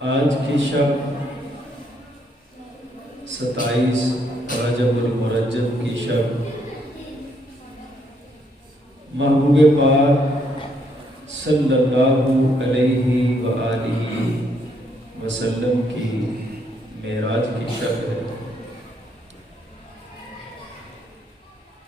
آج کی شب 27 رجب المرجب کی شب محبوب پاک صلی اللہ علیہ وآلہ وسلم کی معراج کی شب ہے۔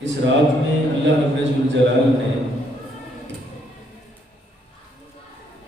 اس رات میں اللہ رب ذوالجلال نے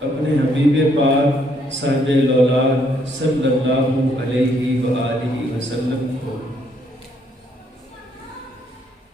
اپنے حبیب پاک صاحب الاولاد صلی اللہ علیہ وآلہ وسلم کو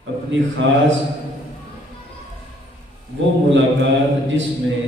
اپنی خاص وہ ملاقات جس میں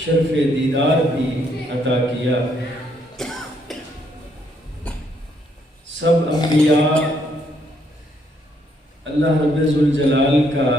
شرف دیدار بھی عطا کیا۔ سب انبیاء اللہ رب ذوالجلال کا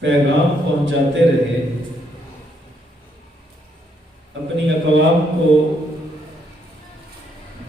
پیغام پہنچاتے رہے، اپنی اقوام کو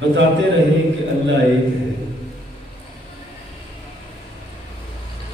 بتاتے رہے کہ اللہ ایک ہے۔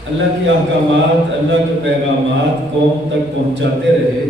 اللہ کے احکامات، اللہ کے پیغامات قوم تک پہنچاتے رہے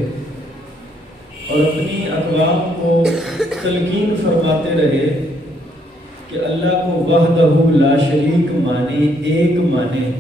اور اپنی اقوام کو تلقین فرماتے رہے کہ اللہ کو وحدہ لا شریک مانے، ایک مانے،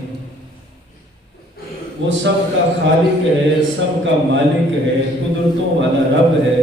وہ سب کا خالق ہے، سب کا مالک ہے، قدرتوں والا رب ہے،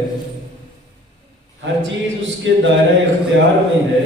ہر چیز اس کے دائرہ اختیار میں ہے۔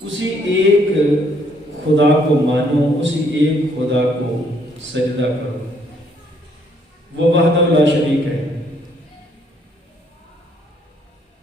اسی ایک خدا کو مانو، اسی ایک خدا کو سجدہ کرو، وہ وحدہ لا شریک ہے۔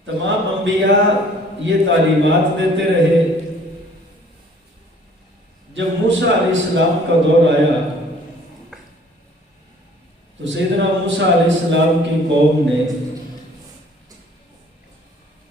تمام انبیاء یہ تعلیمات دیتے رہے۔ جب موسیٰ علیہ السلام کا دور آیا تو سیدنا موسیٰ علیہ السلام کی قوم نے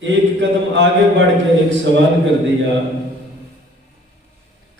ایک قدم آگے بڑھ کے ایک سوال کر دیا،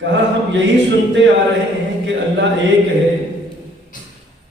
کہا ہم یہی سنتے آ رہے ہیں کہ اللہ ایک ہے،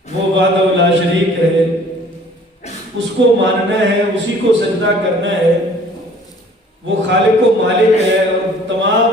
وہ وحدہ لا شریک ہے، اس کو ماننا ہے، اسی کو سجدہ کرنا ہے، وہ خالق و مالک ہے اور تمام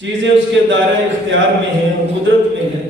چیزیں اس کے دائرہ اختیار میں ہیں، قدرت میں ہیں۔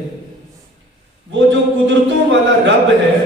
وہ جو قدرتوں والا رب ہے،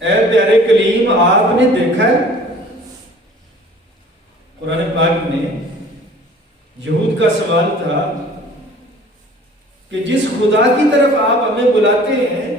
اے پیارے کلیم آپ نے دیکھا ہے؟ قرآن پاک میں یہود کا سوال تھا کہ جس خدا کی طرف آپ ہمیں بلاتے ہیں،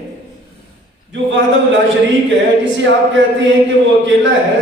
جو وحدہ لا شریک ہے، جسے آپ کہتے ہیں کہ وہ اکیلا ہے،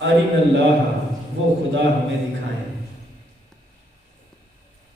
ارنا اللہ، وہ خدا ہمیں دکھائیں۔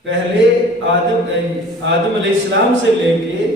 پہلے آدم علیہ السلام سے لے کے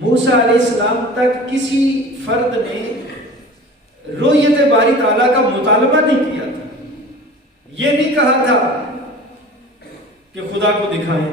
موسیٰ علیہ السلام تک کسی فرد نے رؤیت باری تعالیٰ کا مطالبہ نہیں کیا تھا، یہ نہیں کہا تھا کہ خدا کو دکھائیں۔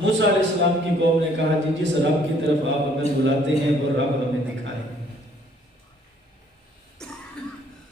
موسیٰ علیہ السلام کی قوم نے کہا جی جس رب کی طرف آپ ہمیں بلاتے ہیں وہ رب ہمیں دکھائیں۔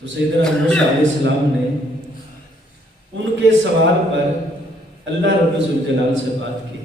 تو سیدنا موسیٰ علیہ السلام نے ان کے سوال پر اللہ رب ذوالجلال سے بات کی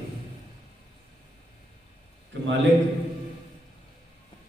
کہ مالک،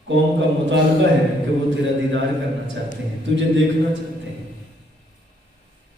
قوم کا مطالبہ ہے کہ وہ تیرا دیدار کرنا چاہتے ہیں، تجھے دیکھنا چاہتے ہیں۔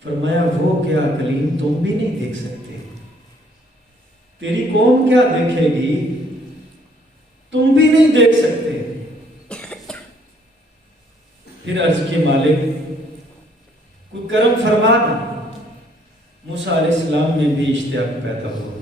فرمایا وہ کیا کلیم تم بھی نہیں دیکھ سکتے، تیری قوم کیا دیکھے گی، تم بھی نہیں دیکھ سکتے۔ پھر عرض کی مالک کوئی کرم فرمانا۔ موسیٰ علیہ السلام میں بھی اشتیاق پیدا ہوا۔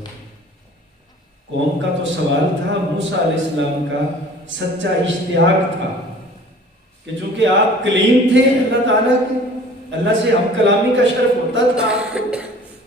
قوم کا تو سوال تھا، موسیٰ علیہ السلام کا سچا اشتیاق تھا کہ چونکہ آپ کلیم تھے اللہ تعالیٰ کے، اللہ سے ہم کلامی کا شرف ہوتا تھا آپ کو،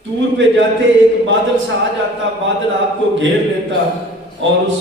طور پہ جاتے ایک بادل سا آ جاتا، بادل آپ کو گھیر لیتا اور اس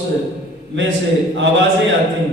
میں سے آوازیں آتی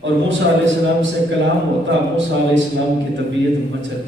اور موسیٰ علیہ السلام سے کلام ہوتا۔ موسیٰ علیہ السلام کی طبیعت مچل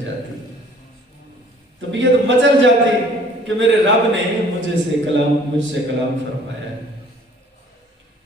جاتی کہ میرے رب نے مجھ سے کلام فرمایا ہے۔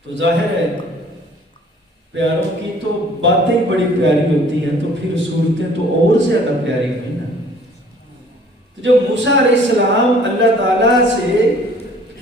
تو ظاہر ہے پیاروں کی تو باتیں بڑی پیاری ہوتی ہیں، تو پھر صورتیں تو اور زیادہ پیاری ہوئی نا۔ تو جب موسیٰ علیہ السلام اللہ تعالیٰ سے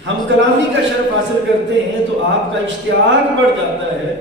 ہم کلامی کا شرف حاصل کرتے ہیں تو آپ کا اشتیاق بڑھ جاتا ہے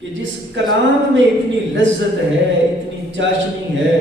کہ جس کلام میں اتنی لذت ہے، اتنی چاشنی ہے،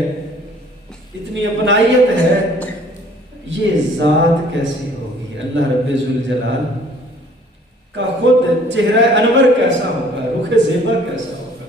اتنی اپنائیت ہے، یہ ذات کیسی ہوگی؟ اللہ رب ذوالجلال کا خود چہرہ انور کیسا ہوگا، رخ زیبا کیسا ہوگا۔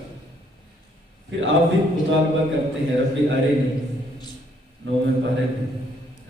پھر آپ بھی مطالبہ کرتے ہیں رب ارنی، 9ویں پارے میں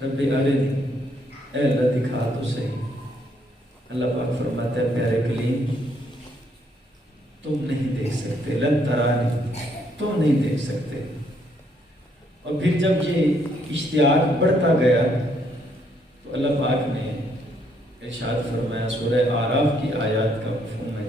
رب ارنی، اے اللہ دکھا تو صحیح۔ اللہ پاک فرماتا ہے پیارے کلیم تم نہیں دیکھ سکتے، لن ترانی، تم نہیں دیکھ سکتے۔ اور پھر جب یہ اشتیاق بڑھتا گیا تو اللہ پاک نے ارشاد فرمایا، سورہ اعراف کی آیات کا مفہوم ہے،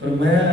فرمایا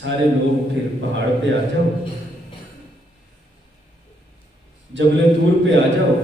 سارے لوگ پھر پہاڑ پہ آ جاؤ، جبل طور پہ آ جاؤ،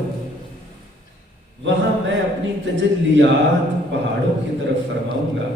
وہاں میں اپنی تجلیات پہاڑوں کی طرف فرماؤں گا،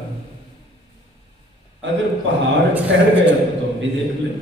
اگر پہاڑ ٹھہر گیا تو تم بھی دیکھ لیں۔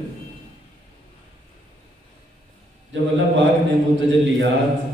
جب اللہ پاک نے وہ تجلیات،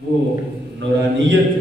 وہ نورانیت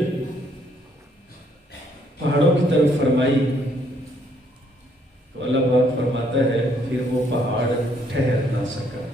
پہاڑوں کی طرف فرمائی تو اللہ پاک فرماتا ہے پھر وہ پہاڑ ٹھہر نہ سکا،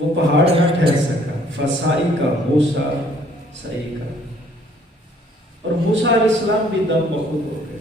وہ پہاڑ نہ ٹھہر سکا۔ فسائی کا موسیٰ سائی کا، اور موسیٰ علیہ السلام بھی دم بخود ہو گئے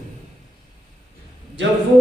جب وہ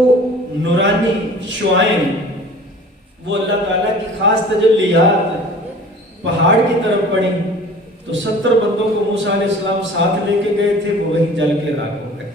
نورانی شعائیں، وہ اللہ تعالیٰ کی خاص تجلیات پہاڑ کی طرف پڑی تو 70 بندوں کو موسیٰ علیہ السلام ساتھ لے کے گئے تھے، وہ وہیں جل کے راکھ ہو گئے،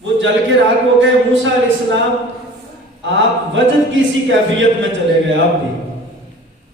وہ جل کے راکھ ہو گئے۔ موسیٰ علیہ السلام آپ وجد کی اسی کیفیت میں چلے گئے۔ آپ بھی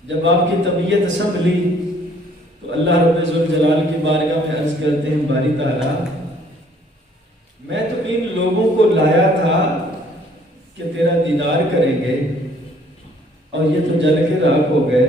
جب آپ کی طبیعت سنبھلی تو اللہ رب ذوالجلال کی بارگاہ میں عرض کرتے ہیں، باری تعالیٰ میں تو ان لوگوں کو لایا تھا کہ تیرا دیدار کریں گے، اور یہ تو جل کے راکھ ہو گئے۔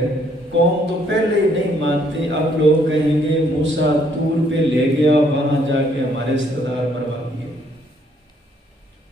قوم تو پہلے ہی نہیں مانتے، اب لوگ کہیں گے موسیٰ طور پہ لے گیا، وہاں جا کے ہمارے استدار مروا دیے۔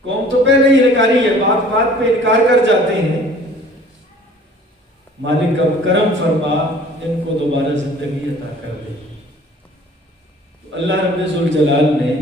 قوم تو پہلے ہی انکاری ہے، بات بات پہ انکار کر جاتے ہیں۔ مالک اب کرم فرما، ان کو دوبارہ زندگی عطا کر دے۔ تو اللہ رب ذوالجلال نے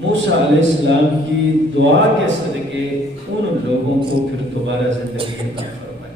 موسیٰ علیہ السلام کی دعا کے صدقے ان لوگوں کو پھر دوبارہ زندگی عطا فرمائی۔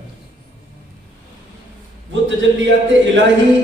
وہ تجلیات الہی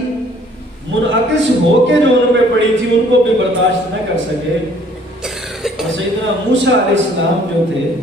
منعکس ہو کے جو ان پہ پڑی تھی ان کو بھی برداشت نہ کر سکے، اور سیدنا موسیٰ علیہ السلام جو تھے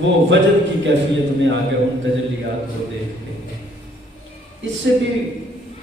وہ وجد کی کیفیت میں آ گئے ان تجلیات کو دیکھ کے۔ اس سے بھی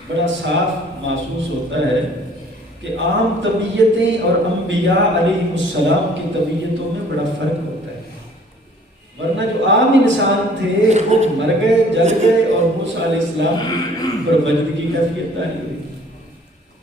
بڑا صاف محسوس ہوتا ہے کہ عام طبیعتیں اور انبیاء علیہ السلام کی طبیعتوں میں بڑا فرق ہوتا ہے، ورنہ جو عام انسان تھے وہ مر گئے، جل گئے، اور موسیٰ علیہ السلام پر وجد کی کیفیت تاری ہوئی۔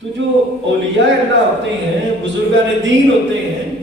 تو جو اولیاء اللہ ہوتے ہیں، بزرگان دین ہوتے ہیں،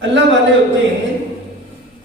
اللہ والے ہوتے ہیں،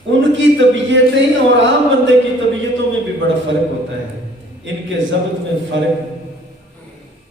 ان کی طبیعتیں اور عام بندے کی طبیعتوں میں بھی بڑا فرق ہوتا ہے۔ ان کے ضبط میں فرق،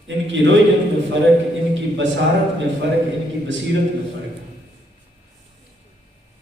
ان کی رویت میں فرق، ان کی بصارت میں فرق، ان کی بصیرت میں فرق۔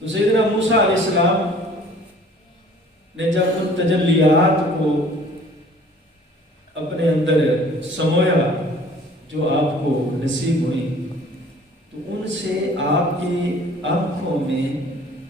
تو سیدنا موسیٰ علیہ السلام نے جب ان تجلیات کو اپنے اندر سمویا جو آپ کو نصیب ہوئی، تو ان سے آپ کی آنکھوں میں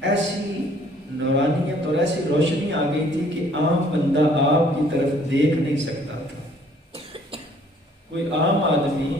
ایسی نورانیت اور ایسی روشنی آ گئی تھی کہ عام بندہ آپ کی طرف دیکھ نہیں سکتا تھا۔ کوئی عام آدمی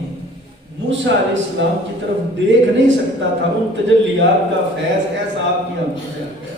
موسیٰ علیہ السلام کی طرف دیکھ نہیں سکتا تھا، ان تجلیات کا فیض ایسا آپ کی آنکھوں میں آ گیا۔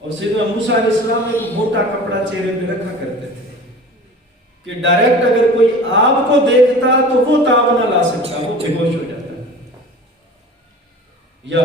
اور سیدنا موسیٰ علیہ السلام ایک موٹا کپڑا چہرے پہ رکھا کرتے تھے کہ ڈائریکٹ اگر کوئی آپ کو دیکھتا تو وہ تاب نہ لا سکتا، وہ بے ہوش ہو جاتا، یا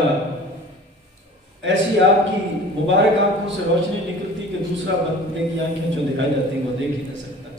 ایسی آپ کی مبارک آنکھوں سے روشنی نکلتی کہ دوسرا بندے کی آنکھیں جو دکھائی جاتی ہیں وہ دیکھ ہی نہ سکتا،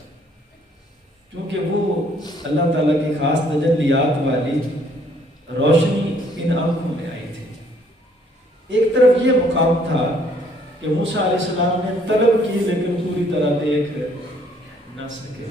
کیونکہ وہ اللہ تعالیٰ کی خاص تجلیات والی روشنی ان آنکھوں میں آئی تھی۔ ایک طرف یہ مقام تھا کہ موسیٰ علیہ السلام نے طلب کی لیکن پوری طرح دیکھ نہ سکے۔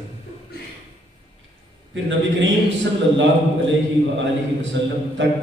پھر نبی کریم صلی اللہ علیہ وآلہ وسلم تک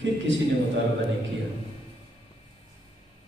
پھر کسی نے مطالبہ نہیں کیا،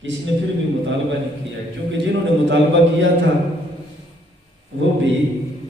کسی نے پھر بھی مطالبہ نہیں کیا، کیونکہ جنہوں نے مطالبہ کیا تھا وہ بھی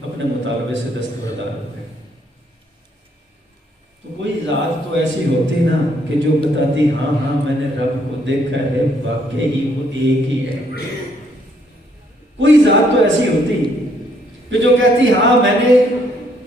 اپنے مطالبے سے دستبردار ہو گئے۔ تو کوئی ذات تو ایسی ہوتی نا کہ جو بتاتی ہاں ہاں میں نے رب کو دیکھا ہے، واقعی وہ ایک ہی ہے۔ کوئی ذات تو ایسی ہوتی کہ جو کہتی ہاں میں نے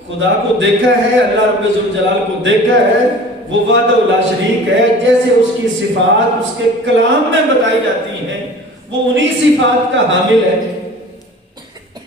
خدا کو دیکھا ہے، اللہ رب ذوالجلال کو دیکھا ہے، وہ وحدہ لا شریک ہے، جیسے اس کی صفات اس کے کلام میں بتائی جاتی ہیں وہ انہی صفات کا حامل ہے۔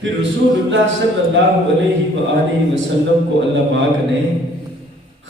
پھر رسول اللہ صلی اللہ علیہ وآلہ وسلم کو اللہ پاک نے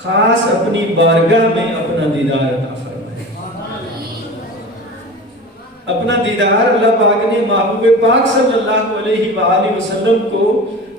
خاص اپنی بارگاہ میں اپنا دیدار عطا فرمایا۔ اپنا دیدار اللہ پاک نے محبوب پاک صلی اللہ علیہ وآلہ وسلم کو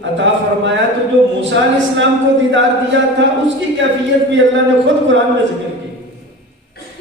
عطا فرمایا۔ تو جو موسیٰ علیہ السلام کو دیدار دیا تھا اس کی کیفیت بھی اللہ نے خود قرآن میں ذکر کی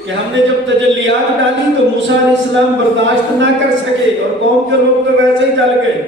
کہ ہم نے جب تجلیات ڈالی تو موسیٰ علیہ السلام برداشت نہ کر سکے اور قوم کے لوگ تو ویسے ہی چل گئے،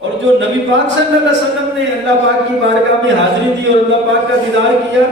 اور جو نبی پاک صلی اللہ علیہ وسلم نے اللہ پاک کی بارگاہ میں حاضری دی اور اللہ پاک کا دیدار کیا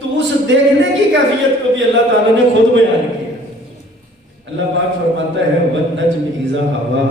تو اس دیکھنے کی کیفیت کو بھی اللہ تعالیٰ نے خود بیان کیا۔ اللہ پاک فرماتا ہے وَالنَّجْمِ إِذَا هَوَىٰ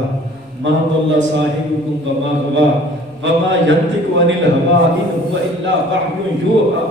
مَا ضَلَّ صَاحِبُكُمْ وَمَا غَوَىٰ وَمَا يَنطِقُ عَنِ الْهَوَىٰ إِنْ هُوَ إِلَّا وَحْيٌ يُوحَىٰ۔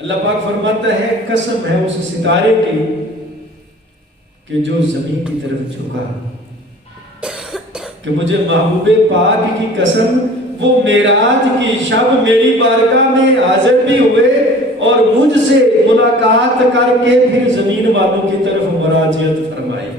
اللہ پاک فرماتا ہے قسم ہے اس ستارے کی کہ جو زمین کی طرف جھکا، کہ مجھے محبوب پاک کی قسم وہ معراج کی شب میری بارگاہ میں حاضر بھی ہوئے اور مجھ سے ملاقات کر کے پھر زمین والوں کی طرف مراجعت فرمائی۔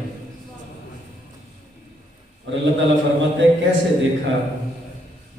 اور اللہ تعالیٰ فرماتا ہے کیسے دیکھا؟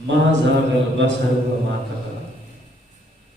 ما زاغ البصر وما طغى،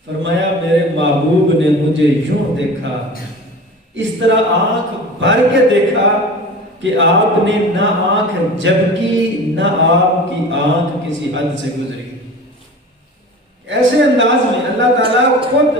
فرمایا میرے محبوب نے مجھے یوں دیکھا، اس طرح آنکھ بھر کے دیکھا کہ آپ نے نہ آنکھ جھپکی نہ آپ کی آنکھ کسی حد سے گزری۔ ایسے انداز میں اللہ تعالیٰ خود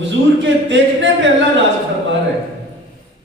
حضور کے دیکھنے پہ اللہ ناز فرما رہا ہے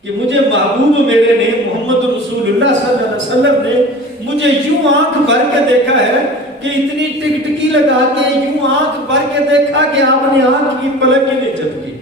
کہ مجھے محبوب میرے نے محمد رسول اللہ صلی اللہ علیہ وسلم نے مجھے یوں آنکھ بھر کے دیکھا ہے کہ اتنی ٹکٹکی لگا کے یوں آنکھ بھر کے دیکھا کہ آپ نے آنکھ کی پلک ہی نہیں جھپکی،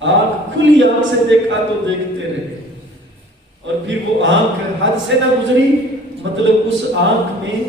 آنکھ کھلی آنکھ سے دیکھا تو دیکھتے رہے، اور پھر وہ آنکھ حد سے نہ گزری، مطلب اس آنکھ میں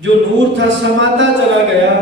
جو نور تھا سماتا چلا گیا،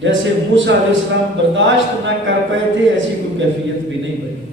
جیسے موسیٰ علیہ السلام برداشت نہ کر پائے تھے ایسی کوئی کیفیت بھی نہیں بنی،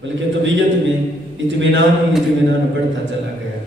بلکہ طبیعت میں اطمینان ہی اطمینان بڑھتا چلا گیا۔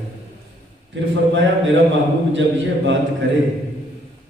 پھر فرمایا میرا محبوب جب یہ بات کرے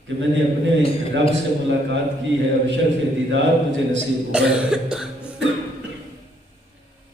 کہ میں نے اپنے رب سے ملاقات کی ہے اور شرف دیدار مجھے نصیب ہوا ہے،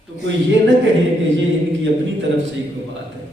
تو کوئی یہ نہ کہے کہ یہ ان کی اپنی طرف سے ہی کوئی بات ہے۔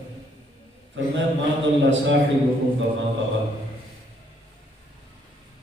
فرمایا مَا ضَلَّ صَاحِبُكُمْ وَمَا غَوَىٰ،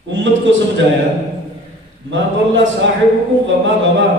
امت کو سمجھایا مَا ضَلَّ صَاحِبُكُمْ وَمَا غَوَىٰ،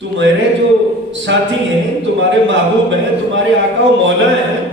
تمہارے جو ساتھی ہیں، تمہارے محبوب ہیں، تمہارے آقا و مولا ہیں،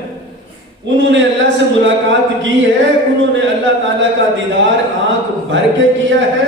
انہوں نے اللہ سے ملاقات کی ہے، انہوں نے اللہ تعالیٰ کا دیدار آنکھ بھر کے کیا ہے،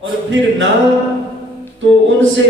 اور پھر نہ تو ان سے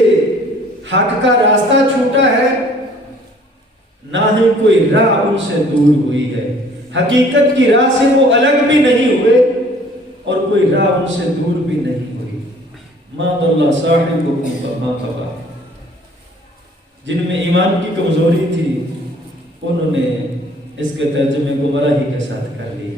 حق کا راستہ چھوٹا ہے نہ ہی کوئی راہ ان سے دور ہوئی ہے، حقیقت کی راہ سے وہ الگ بھی نہیں ہوئے اور کوئی راہ ان سے دور بھی نہیں ہوئی۔ مَا ضَلَّ صَاحِبُكُمْ وَمَا غَوَىٰ، جن میں ایمان کی کمزوری تھی انہوں نے اس کے ترجمے گمراہی کے ساتھ کر لی۔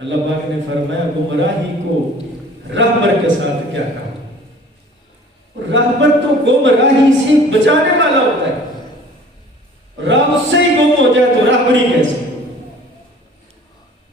اللہ پاک نے فرمایا گمراہی کو رہبر کے ساتھ کیا کہا؟ رہبر تو گمراہی سے بچانے والا ہوتا ہے، راہ اس سے ہی گم ہو جائے تو رہبری کیسے؟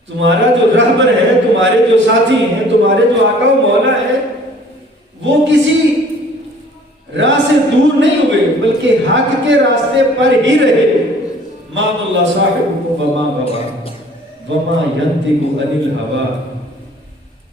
تمہارا جو رہبر ہے، تمہارے جو ساتھی ہیں، تمہارے جو آقا و مولا ہے، وہ کسی راہ سے دور نہیں ہوئے بلکہ حق کے راستے پر ہی رہے۔ مَا ضَلَّ صَاحِبُكُمْ وَمَا غَوَىٰ وَمَا يَنطِقُ عَنِ الْهَوَىٰ۔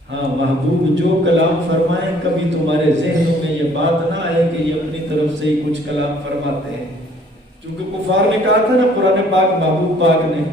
ہاں محبوب جو کلام فرمائیں کبھی تمہارے ذہنوں میں یہ بات نہ آئے کہ یہ اپنی طرف سے ہی کچھ کلام فرماتے ہیں، چونکہ کفار نے کہا تھا نا قرآن پاک محبوب پاک نے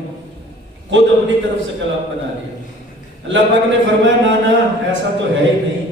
خود اپنی طرف سے کلام بنا لیا۔ اللہ پاک نے فرمایا نا ایسا تو ہے ہی نہیں،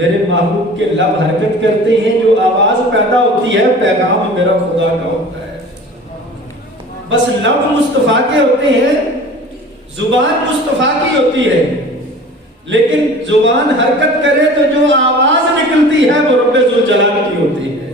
میرے محبوب کے لب حرکت کرتے ہیں، جو آواز پیدا ہوتی ہے پیغام میرا خدا کا ہوتا ہے، بس لب مصطفیٰ کے ہوتے ہیں، زبان مصطفیٰ کی ہوتی ہے، لیکن زبان حرکت کرے تو جو آواز نکلتی ہے وہ رب ذوالجلال کی ہوتی ہے۔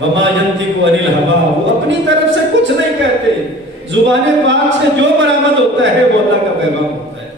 وَمَا يَنطِقُ عَنِ الْهَوَىٰ، وہ اپنی طرف سے کچھ نہیں کہتے، زبان پاک سے جو برآمد ہوتا ہے وہ اللہ کا پیغام ہوتا ہے،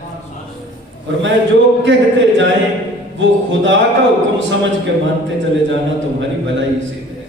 اور میں جو کہتے جائیں وہ خدا کا حکم سمجھ کے مانتے چلے جانا تمہاری بھلائی سے ہے۔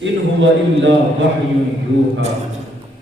إِنْ هُوَ إِلَّا وَحْيٌ يُوحَىٰ،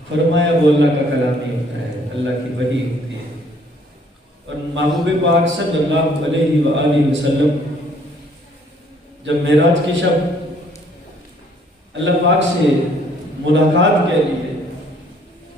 فرمایا وہ اللہ کا کلام ہی ہوتا ہے، اللہ کی وحی ہوتی ہے۔ اور محبوب پاک صلی اللہ علیہ وآلہ وسلم جب معراج کی شب اللہ پاک سے ملاقات کے لیے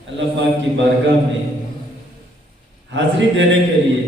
اللہ پاک کی بارگاہ میں حاضری دینے کے لیے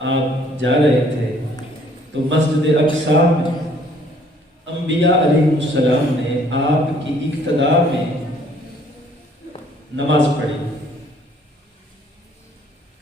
آپ جا رہے تھے تو مسجد اقصیٰ میں انبیاء علیہ السلام نے آپ کی اقتداء میں نماز پڑھی۔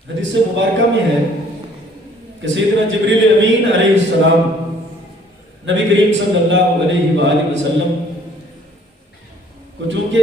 حدیث مبارکہ میں ہے کہ سیدنا جبریل امین علیہ السلام نبی کریم صلی اللہ علیہ وآلہ وسلم کو چونکہ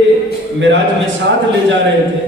معراج میں ساتھ لے جا رہے تھے،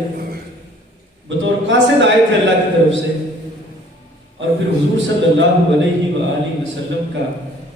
بطور قاصد آئے تھے اللہ کی طرف سے، اور پھر حضور صلی اللہ علیہ وآلہ وسلم کا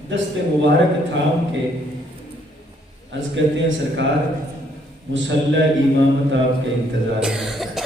دست مبارک تھام کے عرض کرتے ہیں سرکار مصلی امامت آپ کے انتظار میں۔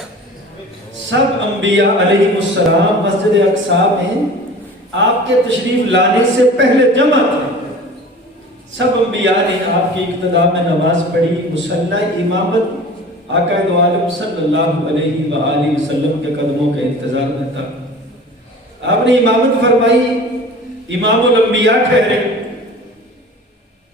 سب انبیاء علیہ السلام مسجد اقصیٰ میں آپ کے تشریف لانے سے پہلے جمع تھے۔ سب انبیاء نے آپ کی اقتداء میں نماز پڑھی، مصلی امامت آقا دو عالم صلی اللہ علیہ وآلہ وسلم کے قدموں کے انتظار میں تھا۔ آپ نے امامت فرمائی، امام الانبیاء ٹھہرے،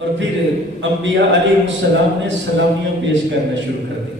اور پھر انبیاء علیہ السلام نے سلامیاں پیش کرنا شروع کر دی۔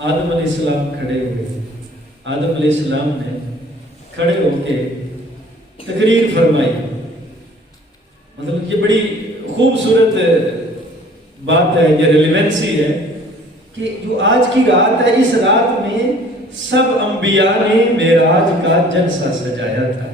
آدم علیہ السلام کھڑے ہوئے، آدم علیہ السلام نے کھڑے ہو کے تقریر فرمائی۔ مطلب یہ بڑی خوبصورت بات ہے، یہ ریلیونسی ہے کہ جو آج کی رات ہے، اس رات میں سب انبیاء نے معراج کا جلسہ سجایا تھا۔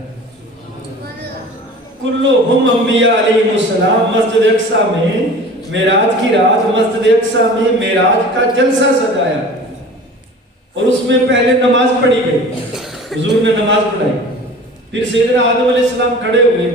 کلہم انبیاء علیہ السلام مسجد اقصیٰ میں معراج کی رات مسجد اقصیٰ میں معراج کا جلسہ سجایا، اور اس میں پہلے نماز پڑھی گئی، حضور نے نماز پڑھائی۔ پھر سیدنا آدم علیہ السلام کھڑے ہوئے،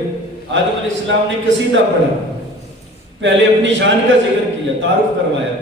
آدم علیہ السلام نے قصیدہ پڑھا، پہلے اپنی شان کا ذکر کیا، تعارف کروایا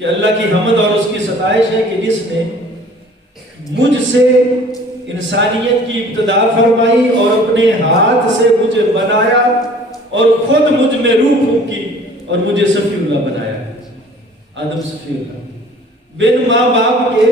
کہ اللہ کی حمد اور اس کی ستائش ہے کہ جس نے مجھ سے انسانیت کی ابتدا فرمائی اور اپنے ہاتھ سے مجھے بنایا اور خود مجھ میں روح پھونکی اور مجھے صفی اللہ بنایا۔ آدم صفی اللہ، بن ماں باپ کے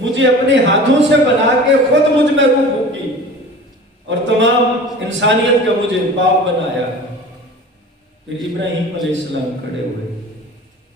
مجھے اپنے ہاتھوں سے بنا کے خود مجھ میں روح پھونکی اور تمام انسانیت کا مجھے باپ بنایا۔ پھر ابراہیم علیہ السلام کھڑے ہوئے،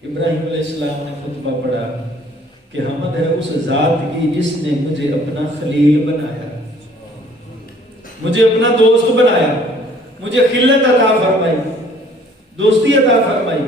ابراہیم علیہ السلام نے خطبہ پڑھا کہ حمد ہے اس ذات کی جس نے مجھے اپنا خلیل بنایا، مجھے اپنا دوست بنایا، مجھے خلت عطا فرمائی، دوستی عطا فرمائی۔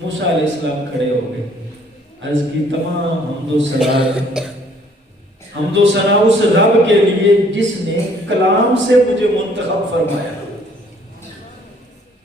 موسیٰ علیہ السلام کھڑے ہو گئے، عرض کی تمام حمد و ثنا اس رب کے لیے جس نے کلام سے مجھے منتخب فرمایا۔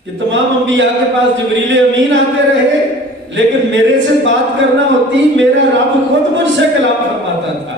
کہ تمام انبیاء کے پاس جبریل امین آتے رہے، لیکن میرے سے بات کرنا ہوتی میرا رب خود مجھ سے کلام فرماتا تھا،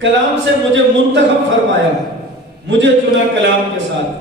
کلام سے مجھے منتخب فرمایا، مجھے چنا کلام کے ساتھ۔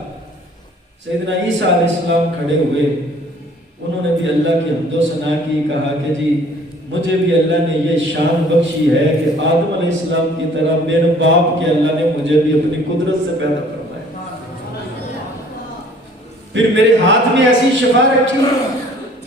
سیدنا عیسیٰ علیہ السلام کھڑے ہوئے، انہوں نے بھی اللہ کی حمد و ثنا کی، کہا کہ جی مجھے بھی اللہ نے یہ شان بخشی ہے کہ آدم علیہ السلام کی طرح میرے باپ کے اللہ نے مجھے بھی اپنی قدرت سے پیدا فرمایا۔ پھر میرے ہاتھ میں ایسی شفا رکھی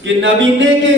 کہ نابینے کے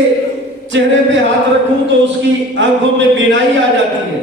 چہرے پہ ہاتھ رکھوں تو اس کی آنکھوں میں بینائی آ جاتی ہے،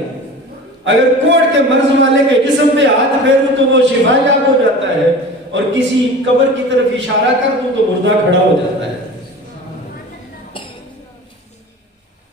اگر کوڑ کے مرض والے کے جسم پہ ہاتھ پھیروں تو وہ شفا یاب ہو جاتا ہے، اور کسی قبر کی طرف اشارہ کر دوں تو مردہ کھڑا ہو جاتا ہے۔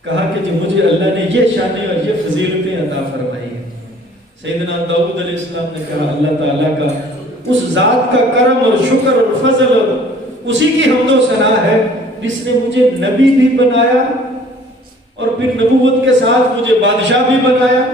کہا کہ جو مجھے اللہ نے یہ شانیں اور یہ فضیلتیں عطا فرمائی ہیں۔ سیدنا داؤد علیہ السلام نے کہا اللہ تعالیٰ کا اس ذات کا کرم اور شکر اور فضل اور اسی کی حمد و ثنا ہے جس نے مجھے نبی بھی بنایا اور پھر نبوت کے ساتھ مجھے بادشاہ بھی بنایا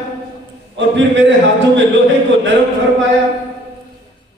اور پھر میرے ہاتھوں میں لوہے کو نرم فرمایا،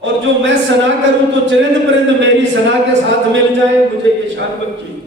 اور جو میں ثنا کروں تو چرند پرند میری ثنا کے ساتھ مل جائے، مجھے یہ شان بخشی۔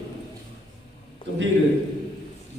تو پھر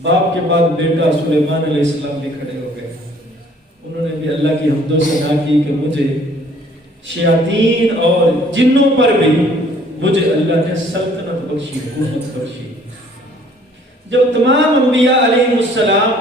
باپ کے بعد بیٹا سلیمان علیہ السلام بھی کھڑے ہو گئے، انہوں نے بھی اللہ کی حمد و ثنا کی کہ مجھے شیاطین اور جنوں پر بھی مجھے اللہ نے سلطنت بخشی، حکومت بخشی۔ جب تمام انبیاء علیہ السلام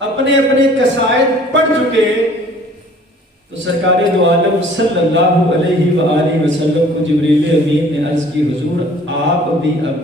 اپنے اپنے قصائد پڑھ چکے تو سرکار دو عالم صلی اللہ علیہ وآلہ وسلم کو جبریل امین نے عرض کی حضور آپ بھی اب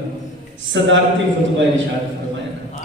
صدارتی خطبہ ارشاد فرمایا نا.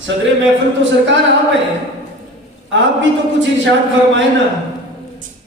صدر محفل تو سرکار آپ ہیں, آپ بھی تو کچھ ارشاد فرمائے نا.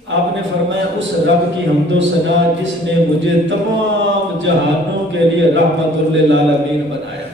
آپ نے فرمایا اس رب کی حمد و ثنا جس نے مجھے تمام جہانوں کے لیے رحمت للعالمین بنایا.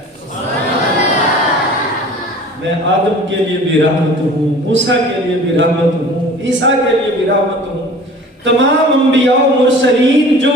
میں آدم کے لیے بھی رحمت ہوں, موسیٰ کے لیے بھی رحمت ہوں, عیسیٰ کے لیے بھی رحمت ہوں. تمام انبیاء و مرسلین جو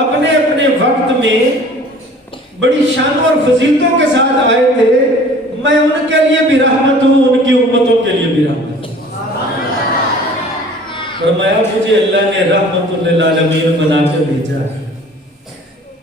اپنے اپنے وقت میں بڑی شان اور فضیلتوں کے ساتھ آئے تھے, میں ان کے لیے بھی رحمت ہوں, ان کی امتوں کے لیے بھی رحمت ہوں. فرمایا مجھے اللہ نے رحمت للعالمین بنا کے بھیجا ہے.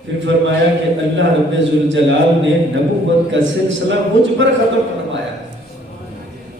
پھر فرمایا کہ اللہ رب ذوالجلال نے نبوت کا سلسلہ مجھ پر ختم فرمایا.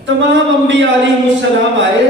تمام انبیاء علیہ السلام آئے,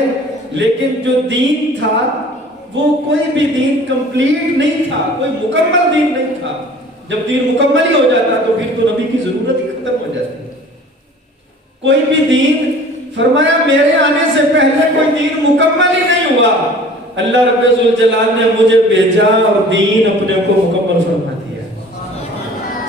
لیکن جو دین تھا وہ کوئی بھی دین کمپلیٹ نہیں تھا, کوئی مکمل دین نہیں تھا. جب دین مکمل ہی ہو جاتا تو پھر تو نبی کی ضرورت ہی ختم ہو جاتی. کوئی بھی دین, فرمایا میرے آنے سے پہلے کوئی دین مکمل ہی نہیں ہوا. اللہ رب ذوالجلال نے مجھے بھیجا اور دین اپنے کو مکمل فرما دیا,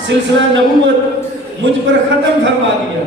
سلسلہ نبوت مجھ پر ختم فرما دیا.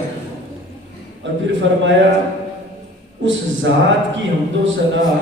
اور پھر فرمایا اس ذات کی حمد و ثنا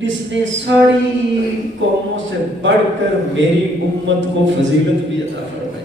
جس نے ساری قوموں سے بڑھ کر میری امت کو فضیلت بھی عطا فرمائی.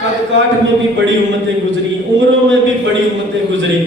قد کاٹ میں بھی بڑی امتیں گزری, عمروں میں بھی بڑی امتیں گزری,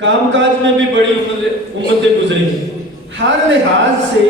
کام کاج میں بھی بڑی امتیں گزری. ہر لحاظ سے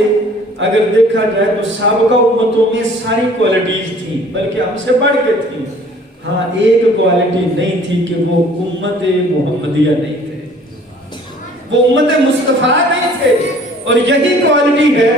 اگر دیکھا جائے تو سابقہ امتوں میں ساری کوالٹیز تھی, بلکہ ہم سے بڑھ کے تھی. ہاں ایک کوالٹی نہیں تھی کہ وہ امت محمدیہ نہیں تھے, وہ امت مصطفیٰ نہیں تھے. اور یہی کوالٹی ہے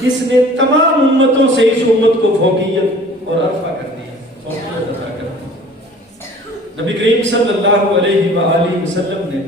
جس نے تمام امتوں سے اس امت کو فوقیت اور عرفہ کر دیا, فوقیت عطا کر دی. نبی کریم صلی اللہ علیہ وآلہ وسلم نے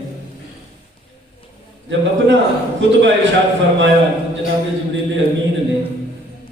جب اپنا خطبہ ارشاد فرمایا تو جناب جبریل امین نے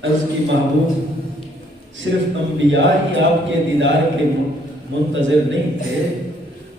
عرض کی محبوب صرف انبیاء ہی آپ کے دیدار کے منتظر نہیں تھے,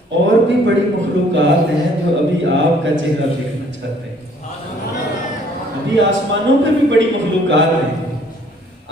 اور بھی بڑی مخلوقات ہیں جو ابھی آپ کا چہرہ دیکھنا چاہتے ہیں. ابھی آسمانوں پہ بھی بڑی مخلوقات ہیں,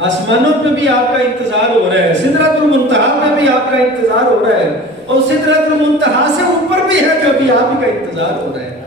آسمانوں پہ بھی آپ کا انتظار ہو رہا ہے, سدرۃ المنتہا پہ بھی آپ کا انتظار ہو رہا ہے, اور سدرۃ المنتہا سے اوپر بھی ہے جو ابھی آپ کا انتظار ہو رہا ہے.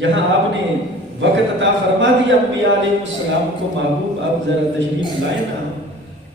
یہاں آپ نے وقت عطا فرما دیا انبیاء علیہ السلام کو, محبوب آپ ذرا تشریف لائیں نا,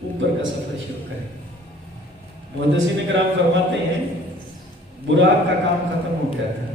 اوپر کا سفر شروع کریں. محدثین کرام فرماتے ہیں براق کا کام ختم ہو گیا تھا,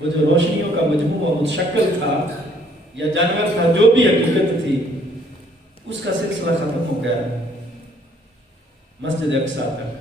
وہ جو روشنیوں کا مجموعہ متشکل تھا یا جانور تھا, جو بھی حقیقت تھی, اس کا سلسلہ ختم ہو گیا مسجد اقصی تک.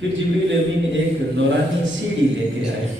پھر جبریل امین ایک نورانی سیڑھی لے کے آئے,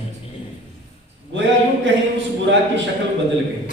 گویا یوں کہیں اس براق کی شکل بدل گئی.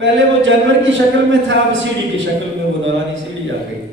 پہلے وہ جانور کی شکل میں تھا, اب سیڑھی کی شکل میں وہ نورانی سیڑھی آ گئی.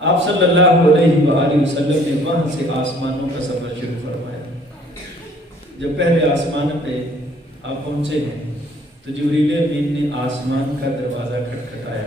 آپ صلی اللہ علیہ وآلہ وسلم نے وہاں سے آسمانوں کا سفر شروع فرمایا. جب پہلے آسمان پہ آپ پہنچے ہیں تو جبریل امین نے آسمان کا دروازہ کھٹکھٹایا.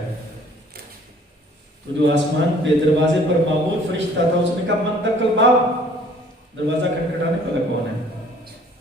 تو جو آسمان پہ دروازے پر معمول فرشتہ تھا اس نے کہا من دق الباب, دروازہ کھٹکھٹانے والا کون ہے؟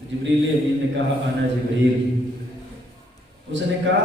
جبریل امین نے کہا انا جبریل. اس نے کہا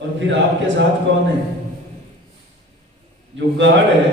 اور پھر آپ کے ساتھ کون ہے؟ جو گارڈ ہے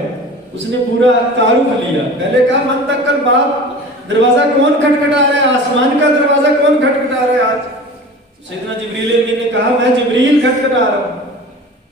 اس نے پورا تعارف لیا. پہلے کہا من دق الباب, دروازہ کون کھٹکھٹا رہا ہے, آسمان کا دروازہ کون کھٹکھٹا رہا ہے آج؟ سیدنا جبریل امین نے کہا میں جبریل کھٹکھٹا رہا ہوں.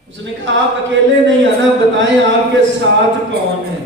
اس نے کہا آپ اکیلے نہیں آنا, بتائیں آپ کے ساتھ کون ہے؟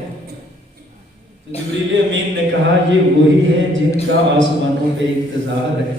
جبریل امین نے کہا یہ وہی ہیں جن کا آسمانوں پہ انتظار ہے,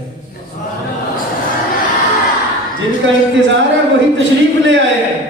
جن کا انتظار ہے وہی تشریف لے آئے ہیں.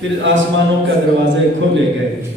پھر آسمانوں کا دروازے کھولے گئے.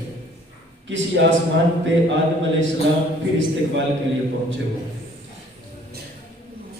کسی آسمان پہ آدم علیہ السلام پھر استقبال کے لیے پہنچے ہوئے.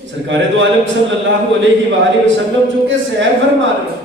سرکار دو عالم صلی اللہ علیہ وآلہ وسلم جو کہ سیر فرما رہے,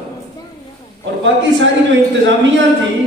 اور باقی ساری جو انتظامیہ تھی,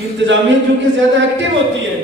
انتظامیہ جو کہ زیادہ ایکٹیو ہوتی ہے,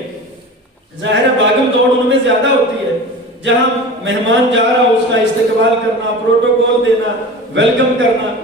ظاہر بھاگم دوڑ ان میں زیادہ ہوتی ہے. جہاں مہمان جا رہا اس کا استقبال کرنا, پروٹوکول دینا, ویلکم کرنا,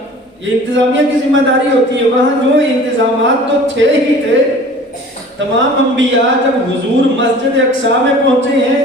یہ انتظامیہ کی ذمہ داری ہوتی ہے. وہاں جو انتظامات تو تھے ہی تھے. تمام انبیاء جب حضور مسجد اقصی میں پہنچے ہیں,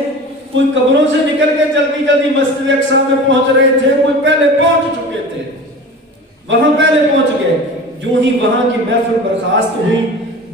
کوئی قبروں سے نکل کے جلدی جلدی مسجد اقصی میں پہنچ رہے تھے, کوئی پہلے پہنچ چکے تھے. وہاں پہلے پہنچ گئے. جو ہی وہاں کی محفل برخاست ہوئی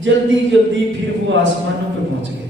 جلدی جلدی پھر وہ آسمانوں پہ پہنچ گئے.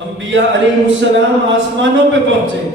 انبیاء علیہ السلام آسمانوں پہ پہنچے.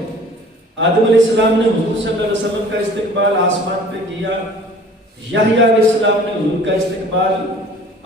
آدم علیہ السلام نے حضور صلی اللہ علیہ وسلم کا استقبال آسمان پہ کیا. یحییٰ علیہ السلام نے حضور کا استقبال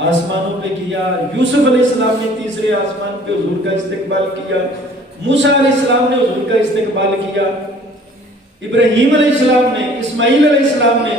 آسمانوں پہ کیا. یوسف علیہ السلام نے تیسرے آسمان پہ حضور کا استقبال کیا. موسیٰ علیہ السلام نے حضور کا استقبال کیا. ابراہیم علیہ السلام نے، اسماعیل علیہ السلام نے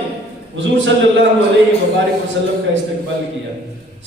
حضور صلی اللہ علیہ وبارک وسلم کا استقبال کیا.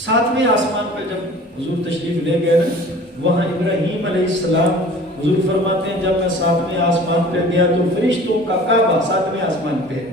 ساتویں آسمان پہ جب حضور تشریف لے گئے نا، وہاں ابراہیم علیہ السلام، حضور فرماتے ہیں جب میں ساتویں آسمان پہ گیا تو فرشتوں کا کعبہ ساتویں آسمان پہ،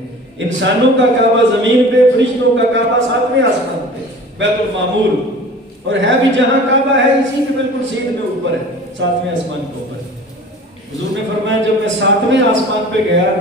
انسانوں کا کعبہ زمین پہ، فرشتوں کا کعبہ ساتویں آسمان پہ بیت المعمور، اور ہے بھی جہاں کعبہ ہے اسی کے بالکل سیدھ میں اوپر ہے، ساتویں آسمان کے اوپر. حضور نے فرمایا جب میں ساتویں آسمان پہ گیا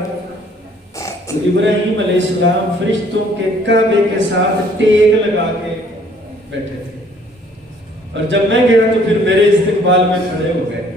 تو ابراہیم علیہ السلام فرشتوں کے کعبے کے ساتھ ٹیک لگا کے بیٹھے تھے، اور جب میں گیا تو پھر میرے استقبال میں کھڑے ہو گئے.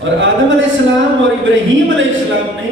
اور آدم علیہ السلام اور ابراہیم علیہ السلام نے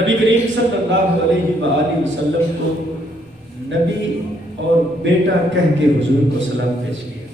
نبی کریم صلی اللہ علیہ وآلہ وسلم کو نبی اور بیٹا کہہ کے حضور کو سلام پیش کیا.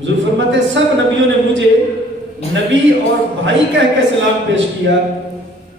حضور فرماتے سب نبیوں نے مجھے نبی اور بھائی کہہ کے سلام پیش کیا.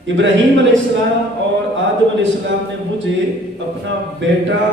ابراہیم علیہ السلام اور آدم علیہ السلام نے مجھے اپنا بیٹا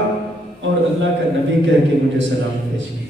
اور اللہ کا نبی کہہ کے مجھے سلام پیش کیا.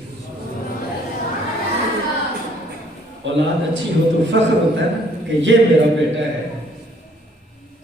اولاد اچھی ہو تو فخر ہوتا ہے نا کہ یہ میرا بیٹا ہے.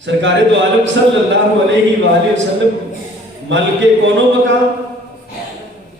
سرکار دو عالم صلی اللہ علیہ وآلہ وسلم مالک کون و مقام،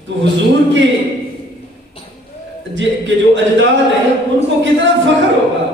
تو حضور کے جو اجداد ہیں ان کو کتنا فخر ہوگا.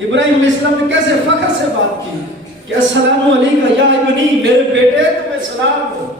ابراہیم علیہ السلام نے کیسے فخر سے بات کی کہ السلام علیکم یا ابنی، میرے بیٹے تمہیں سلام ہو،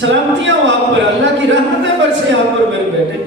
سلامتیاں ہو آپ پر، اللہ کی رحمتیں برسے آپ پر میرے بیٹے.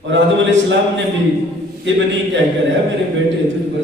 اور آدم علیہ السلام نے بھی ابنی کہہ کر ہے میرے بیٹے تجھ پر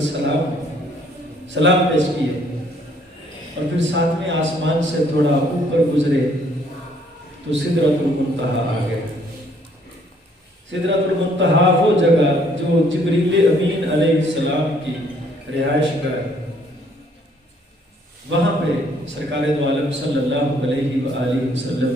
سلام پیش کیے. اور پھر ساتویں آسمان سے تھوڑا اوپر گزرے تو سدرۃ المنتہا آ گئے. سدرۃ المنتہا وہ جگہ جو جبریل امین علیہ السلام کی رہائش گاہ، وہاں پہ سرکار دو عالم صلی اللہ علیہ وآلہ وسلم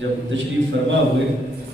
جب تشریف فرما ہوئے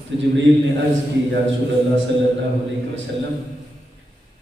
تو جبریل نے عرض کی یا رسول اللہ صلی اللہ علیہ وسلم،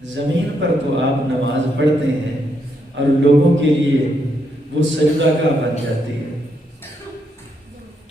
زمین پر تو آپ نماز پڑھتے ہیں اور لوگوں کے لیے وہ سجدہ گاہ بن جاتی ہے.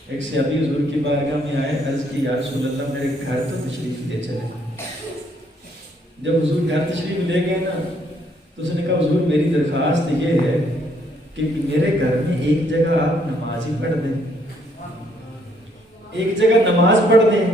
ایک صحابی حضور کی بارگاہ میں آئے، عرض کی یا رسول اللہ میرے گھر تو تشریف لے چلے. جب حضور گھر تشریف لے گئے نا تو اس نے کہا حضور میری درخواست یہ ہے کہ میرے گھر میں ایک جگہ آپ نماز ہی پڑھ دیں، ایک جگہ نماز پڑھ دیں.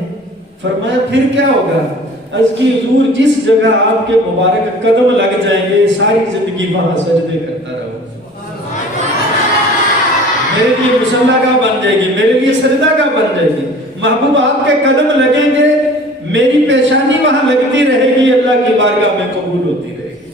فرمایا پھر کیا ہوگا؟ عرض کی حضور جس جگہ آپ کے مبارک قدم لگ جائیں گے ساری زندگی وہاں سجدے کرتا رہو. میرے لیے مصلی گاہ بن جائے گی، میرے لیے سجدہ گاہ بن جائے گی. محبوب آپ کے قدم لگیں گے، میری پیشانی وہاں لگتی رہے گی، اللہ کی بارگاہ میں قبول ہوتی رہے گی.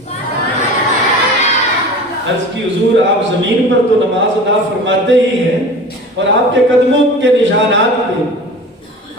عرض کی حضور آپ زمین پر تو نماز ادا فرماتے ہی ہیں اور آپ کے قدموں کے نشانات پہ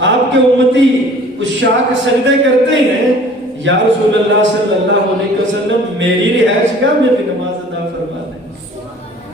آپ کے امتی عشاق سجدے کرتے ہیں. یا رسول اللہ صلی اللہ علیہ وسلم میری رہائش گاہ میں بھی نماز ادا فرما دیں.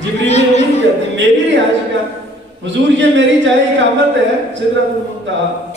جبریل امین کہتے ہیں میری رہائش گاہ حضور یہ میری جائے اقامت ہے سدرۃ المنتہا،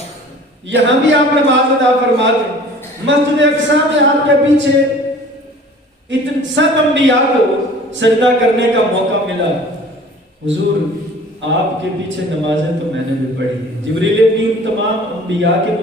یہاں بھی آپ نماز ادا فرما دیں. مسجد اقصی میں آپ کے پیچھے اتنے سب انبیاء کو سجدہ کرنے کا موقع ملا. حضور آپ کے پیچھے نمازیں تو میں نے بھی پڑھی. جبریل امین تمام انبیاء کے